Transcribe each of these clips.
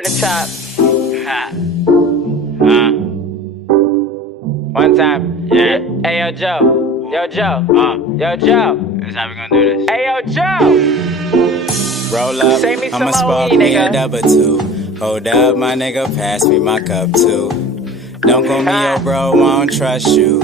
The top. One time. Yeah. Hey, yo, Joe. Yo, Joe. Yo, Joe. That's how we gonna do this. Hey, yo, Joe. Roll up, Save me some I'ma more spark weed, me a nigga. double two. Hold up, my nigga, pass me my cup too. Don't call me yo bro, I don't trust you.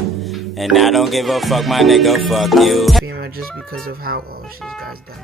And I don't give a fuck, my nigga, fuck you. Female just because of how she's guys done.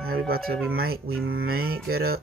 Now we about to we might get a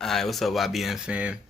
Alright, what's up, YBN fam?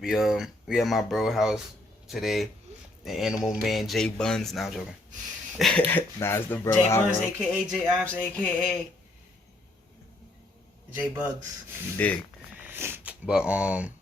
We at my bro house today. The animal man Jbunz. Nah, I'm joking. Nah, it's the bro Jbunz, Jairo. aka J Ops, aka J Bugs. You dig? But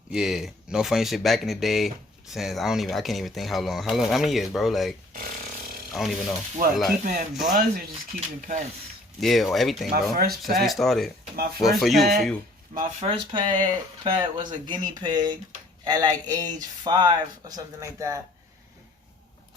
yeah, no funny shit. Back in the day, since I can't even think how many years, bro? Like I don't even know. What, keeping bugs or just keeping pets? Yeah, or everything, My bro. first Since we pet- started. My first Well, for pet, you. My first pet was a guinea pig at like age 5 or something like that.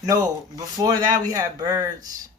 No, before that we had birds.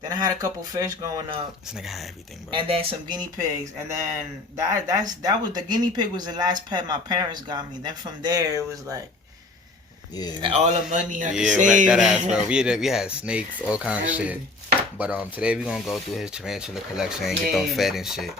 Then I had a couple fish growing up. This nigga had everything, bro. And then some guinea pigs. And then that was the guinea pig was the last pet my parents got me. Then from there it was like all the money I could save. Yeah, that ass, bro. We had snakes, all kinds of shit. But today we gonna go through his tarantula collection and get them fed and shit.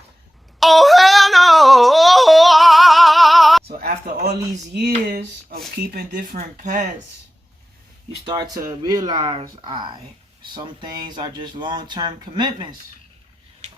Oh hell no! So after all these years of keeping different pets, you start to realize, some things are just long-term commitments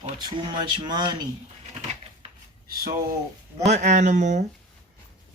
or too much money. So one animal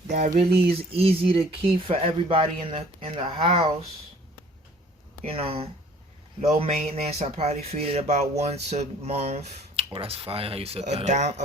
that really is easy to keep for everybody in the house, you know, low maintenance. I probably feed it about once a month. Oh, that's fire how you set that up.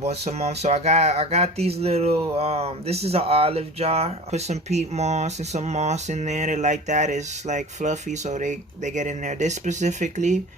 Once a month. So I got these little this is an olive jar. Put some peat moss and some moss in there. They like that. It's like fluffy, so they get in there. This specifically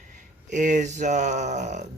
is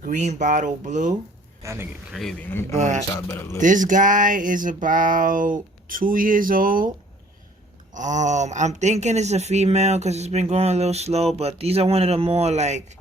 green bottle blue. That nigga crazy. I'm gonna get y'all a better look. This guy is about 2 years old. I'm thinking it's a female because it's been growing a little slow, but these are one of the more like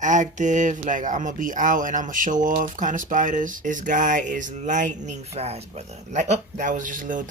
active, like I'm gonna be out and I'm gonna show off kind of spiders. This guy is lightning fast, brother. That was just a little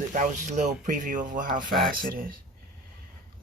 preview of how fast it is.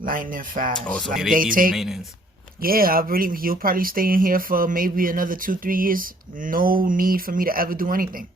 Lightning fast. Oh, so like, they easy maintenance. Yeah, he'll probably stay in here for maybe another 2-3 years. No need for me to ever do anything.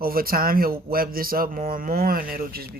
Over time, he'll web this up more and more, and it'll just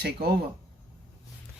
take over.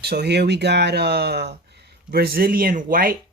So here we got Brazilian white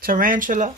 tarantula.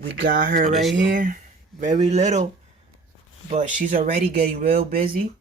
We got her right here. Very little, but she's already getting real busy.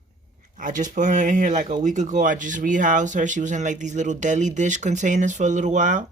I just put her in here like a week ago. I just rehoused her. She was in like these little deli dish containers for a little while.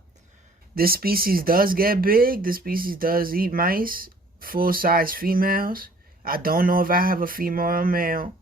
This species does get big. This species does eat mice. Full-size females. I don't know if I have a female or a male.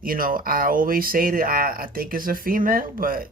You know, I always say that I think it's a female, but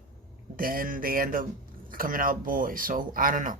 then they end up coming out boys. So I don't know.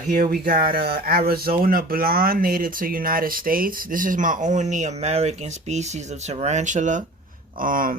Here we got Arizona blonde, native to United States. This is my only American species of tarantula.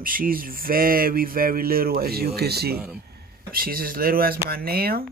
She's very, very little, as you can see. She's as little as my nail.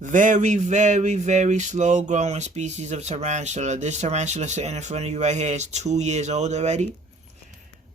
Very, very, very slow growing species of tarantula. This tarantula sitting in front of you right here is 2 years old already.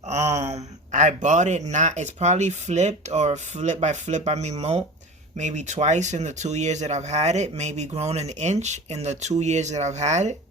I bought it it's probably flipped, or by flip I mean molt, maybe twice in the 2 years that I've had it, maybe grown an inch in the 2 years that I've had it.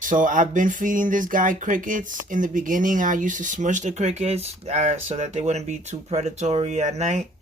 So I've been feeding this guy crickets. In the beginning I used to smush the crickets so that they wouldn't be too predatory at night.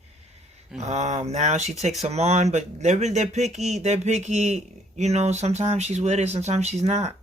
Now she takes them on, but they're picky, you know. Sometimes she's with it, sometimes she's not.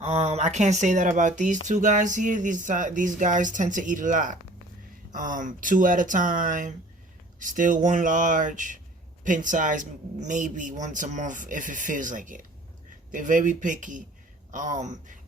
I can't say that about these two guys here. These guys tend to eat a lot. 2 at a time, still one large, pin size maybe once a month if it feels like it. They're very picky.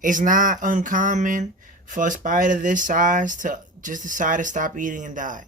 It's not uncommon for a spider this size to just decide to stop eating and die.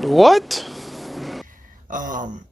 What?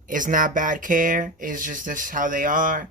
It's not bad care. It's just that's how they are.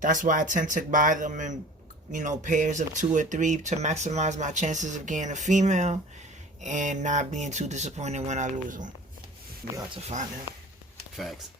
That's why I tend to buy them in, you know, pairs of 2 or 3 to maximize my chances of getting a female and not being too disappointed when I lose them. You have to find them. Facts.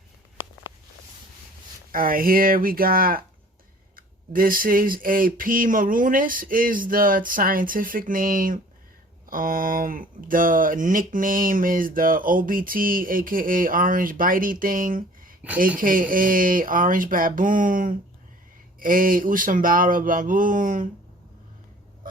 All right, here we got This is a P. maroonus is the scientific name. The nickname is the OBT, aka orange bitey thing, aka orange baboon, a Usambara baboon.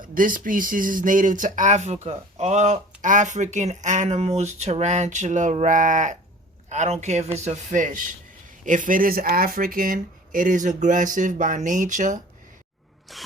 This species is native to Africa. All African animals, tarantula, rat, I don't care if it's a fish. If it is African, it is aggressive by nature.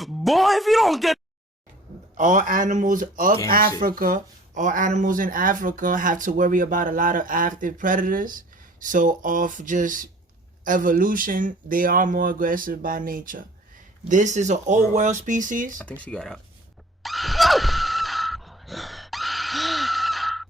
Boy, if you don't get All animals of Damn Africa, all animals in Africa have to worry about a lot of active predators. So off just evolution, they are more aggressive by nature. This is an old world species. I think she got out.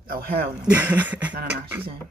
Oh hell no. No, she's in.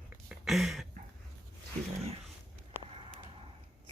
She's in there.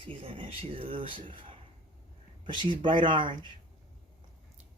She's in there. She's elusive. But she's bright orange.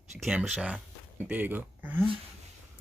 She camera shy. There you go.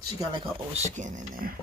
She got like her old skin in there.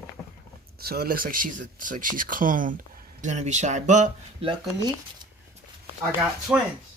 So it looks like she's cloned. She's gonna be shy. But luckily I got twins.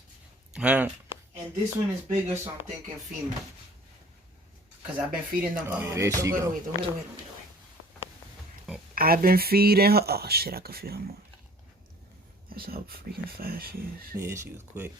Huh? And this one is bigger, so I'm thinking female. Cause I've been feeding them. Oh, yeah, there she go. Don't get away. I've been feeding her. Oh shit, I could feel her more. That's how freaking fast she is. Yeah, she was quick.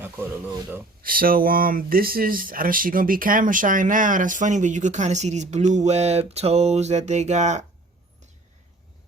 I caught her low though. So this is she gonna be camera shy now. That's funny, but you could kind of see these blue web toes that they got.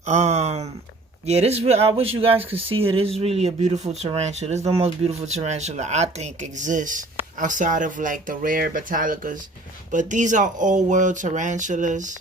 Yeah, this is I wish you guys could see it. This is really a beautiful tarantula. This is the most beautiful tarantula I think exists outside of like the rare Battalicas. But these are old world tarantulas,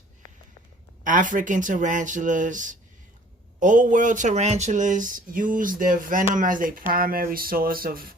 African tarantulas. Old world tarantulas use their venom as a primary source of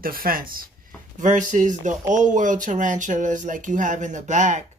defense, versus the old world tarantulas like you have in the back,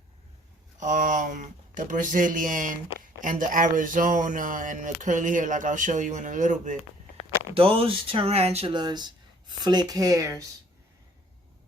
the Brazilian and the Arizona and the curly hair, like I'll show you in a little bit. Those tarantulas flick hairs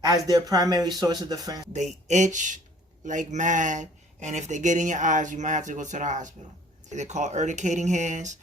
as their primary source of defense. They itch like mad, and if they get in your eyes, you might have to go to the hospital. They're called urticating hairs.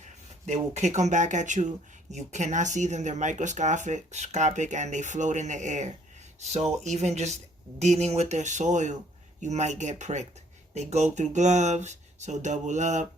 They will kick them back at you. You cannot see them. They're microscopic, and they float in the air. So even just dealing with their soil, you might get pricked. They go through gloves, so double up.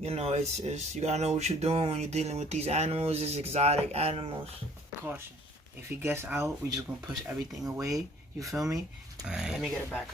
You know, it's you gotta know what you're doing when you're dealing with these animals. It's exotic animals. Caution. If he gets out, we just gonna push everything away. You feel me? Alright. Let me get it back.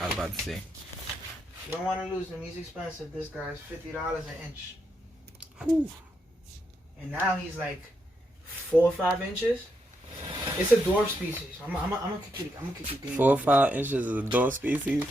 I was about to say. You don't want to lose him. He's expensive. This guy's $50 an inch. Whew. And now he's like 4 or 5 inches. It's a dwarf species. I'm gonna kick you game. 4 or 5 inches is a dog species.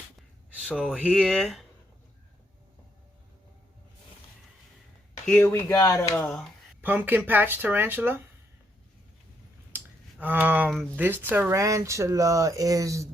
So here we got a pumpkin patch tarantula. This tarantula is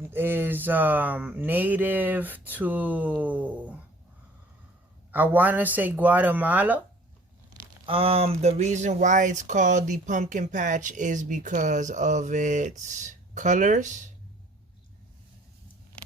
native to, I want to say, Guatemala. The reason why it's called the pumpkin patch is because of its colors.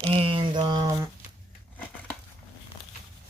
And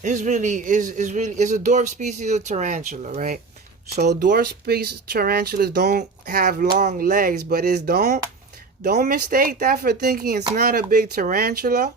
it's a dwarf species of tarantula, right? So dwarf species tarantulas don't have long legs, but don't mistake that for thinking it's not a big tarantula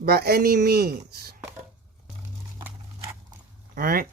by any means. Alright?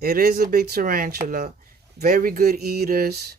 It is a big tarantula. Very good eaters.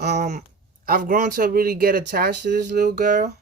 I've grown to really get attached to this little girl.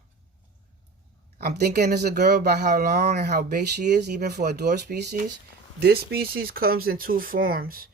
I'm thinking it's a girl by how long and how big she is, even for a dwarf species. This species comes in 2 forms.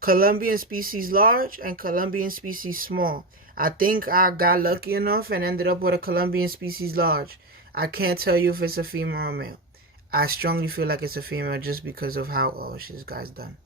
Colombian species large and Colombian species small. I think I got lucky enough and ended up with a Colombian species large. I can't tell you if it's a female or male. I strongly feel like it's a female just because of how, oh shit, this guy's done.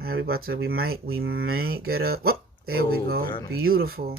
Alright, we might get a, oh, there we go. Beautiful.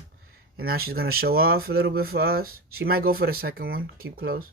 And now she's gonna show off a little bit for us. She might go for the second one. Keep close.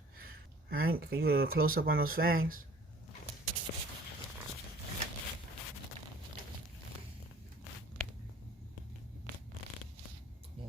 Alright, you get a close up on those fangs.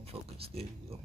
Focus, there you go.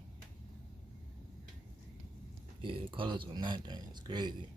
Yeah, the colors on that thing is crazy.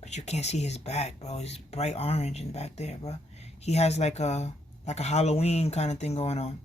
But you can't see his back, bro. He's bright orange in back there, bro. He has like a like a Halloween kind of thing going on.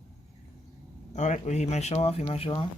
All right, well, he might show off. He might show off.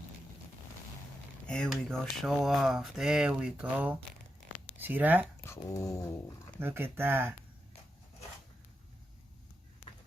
There we go. Show off. There we go. See that? Ooh. Look at that.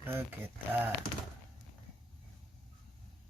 Look at that.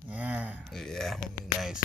Yeah. Yeah, nice.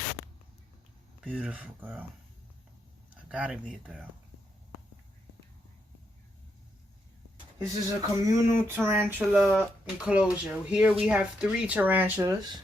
Beautiful girl. I gotta be a girl. This is a communal tarantula enclosure. Here we have 3 tarantulas.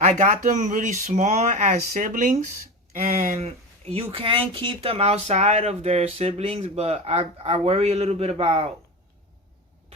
I got them really small as siblings, and you can keep them outside of their siblings, but I worry a little bit about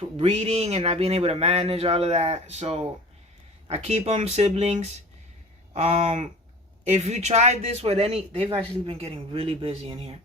breeding and not being able to manage all of that. So I keep them siblings. If you tried this with any, they've actually been getting really busy in here.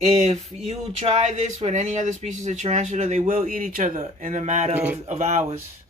If you try this with any other species of tarantula, they will eat each other in a matter of hours.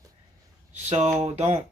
So don't.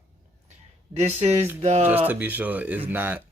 This is the... Just to be sure, it's not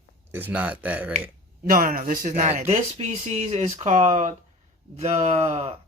that, right? No. This is not it. This species is called the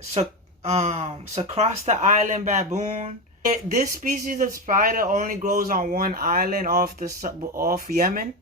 Sacrosta Island baboon. This species of spider only grows on one island off Yemen.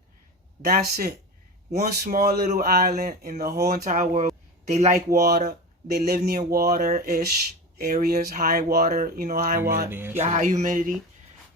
That's it. One small little island in the whole entire world. They like water. They live near water-ish areas, high water, high water, high humidity.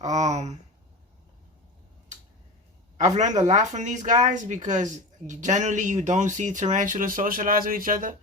I've learned a lot from these guys because generally you don't see tarantulas socialize with each other,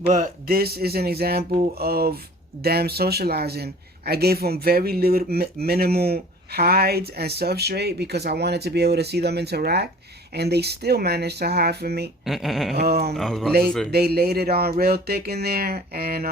but this is an example of them socializing. I gave them very little, minimal hides and substrate because I wanted to be able to see them interact, and they still managed to hide from me. They laid it on real thick in there, and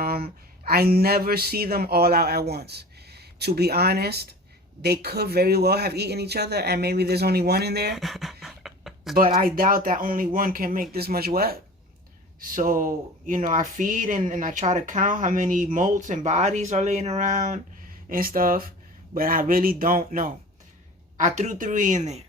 I never see them all out at once. To be honest, they could very well have eaten each other, and maybe there's only one in there. But I doubt that only one can make this much web. So, I feed and I try to count how many molts and bodies are laying around and stuff. But I really don't know. I threw 3 in there.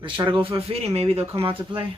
Let's try to go for a feeding. Maybe they'll come out to play.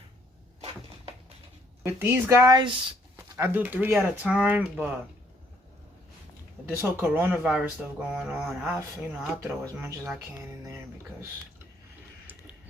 With these guys, I do 3 at a time, but with this whole coronavirus stuff going on, I'll throw as much as I can in there because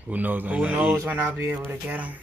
who knows when I'll be able to get them.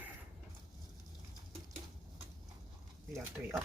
We got 3 up.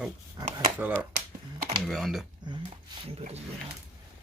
Oh, I fell out. Maybe under. Let me put this bit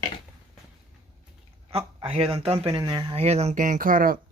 up. Oh, I hear them thumping in there. I hear them getting caught up.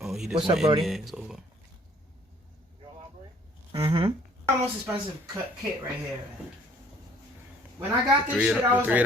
Oh, he just What's up, Brody? It's over. Most expensive kit right here. When I got this shit, I was like,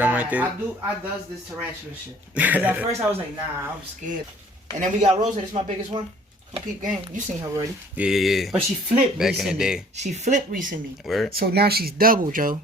I does this tarantula shit. Because at first I was like, nah, I'm scared. And then we got Rosa. This is my biggest one. Complete game. You seen her already. Yeah. But she flipped back recently. in the day. She flipped recently. Where? So now she's double, Joe.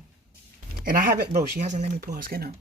And I haven't, bro, she hasn't let me pull her skin out.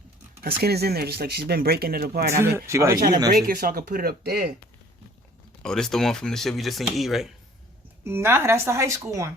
Her skin is in there, just like she's been breaking it apart. I've been trying to break it so I could put it up there. Oh, this the one from the shit we just seen eat, right? Nah, that's the high school one.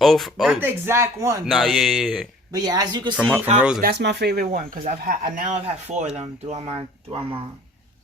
Not the exact one. Nah, but, yeah. But yeah, as you can see, from Rosa. That's my favorite one because I've had 4 of them throughout my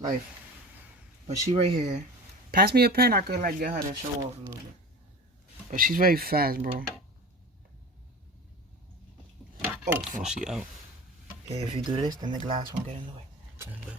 life. But she right here. Pass me a pen, I could get her to show off a little bit. But she's very fast, bro. Oh, she out. Yeah, if you do this, then the glass won't get in the way. Okay.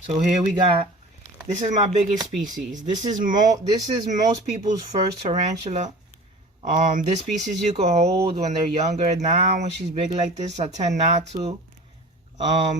So here we got. This is my biggest species. This is most people's first tarantula. This species you could hold when they're younger. Now, when she's big like this, I tend not to.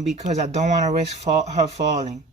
Because I don't want to risk her falling.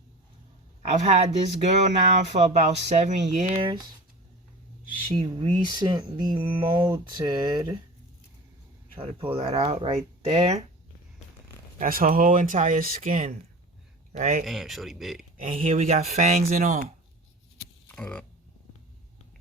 I've had this girl now for about 7 years. She recently molted. Try to pull that out right there. That's her whole entire skin. Right? Damn, shorty big. And here we got fangs and all. Hold up.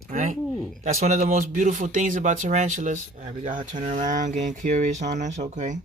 Right? Ooh. That's one of the most beautiful things about tarantulas. All right, we got her turning around, getting curious on us. Okay.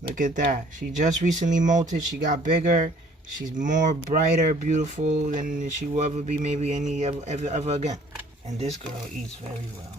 Look at that. She just recently molted. She got bigger. She's more brighter, beautiful than she will ever be maybe ever again. And this girl eats very well.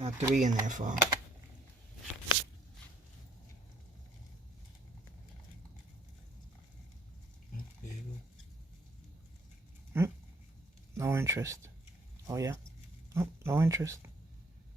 Got 3 in there, for. No interest. Oh yeah. Oh, no interest.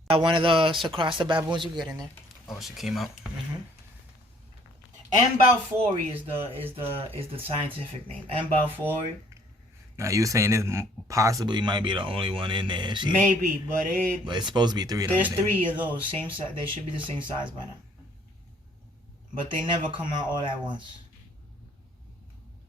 One of the across the baboons you get in there. Oh, she came out. M. balfouri is the scientific name. M. balfouri. Now you saying this possibly might be the only one in there. Maybe, but it's supposed to be 3 of them. There's 3 of those same size. They should be the same size by now. But they never come out all at once.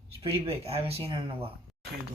It's pretty big. I haven't seen her in a while.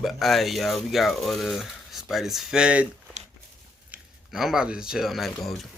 But alright, y'all, we got all the spiders fed. Now I'm about to just chill. I'm not even gonna hold you.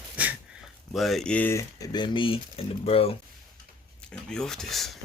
But yeah, it been me and the bro. And we off this.